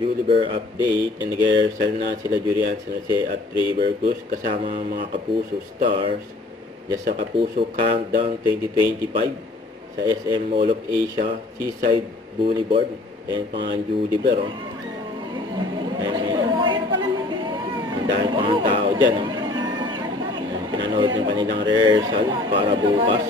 Julie Bear update. And nag-rehearsal na sila Julian San Jose at River Cruz kasama mga Kapuso stars just sa Kapuso Countdown 2025 sa SM Mall of Asia Seaside Boulevard. Ayan pa nga ang Julie Bear, oh. Ayan, ang dahil pa ng tao dyan, oh. Ayan, pinanood ng kanilang rehearsal para bukas.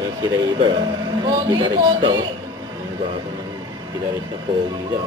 Ayan si River, oh. Gitarista, oh. Ayan, bago ng gitarista Pogi daw.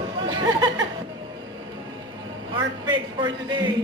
Our picks for today.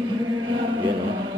Yun, oh.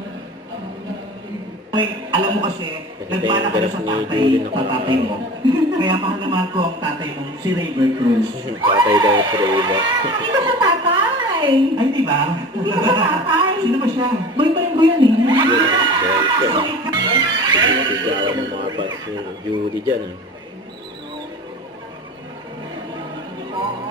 Ay, alam mo kasi, nagpala ka na sa tatay mo. Kaya mahal na mahal ko ang tatay mo, si River Cruz. Tatay daw si River. Hindi ko siya tatay. Ay, di ba? Hindi ko siya tatay. Sino ba siya? Boyfriend ko yan eh. Sigawan ng mga bats ni Judy dyan, eh.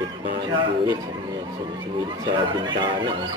Pit pa nga ni Judy, sumilip sa bintana, eh.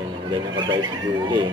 Ayan, ang ganyan ka-bright si Judy, eh.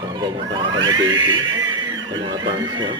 Ang ganyan ka-accommodating sa mga fans niya.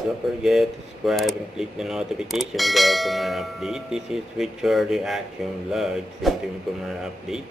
Don't forget to subscribe and click the notification bell for more update. This is Richard Reaction Vlog. Stay tuned for more update.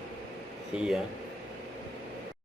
See ya.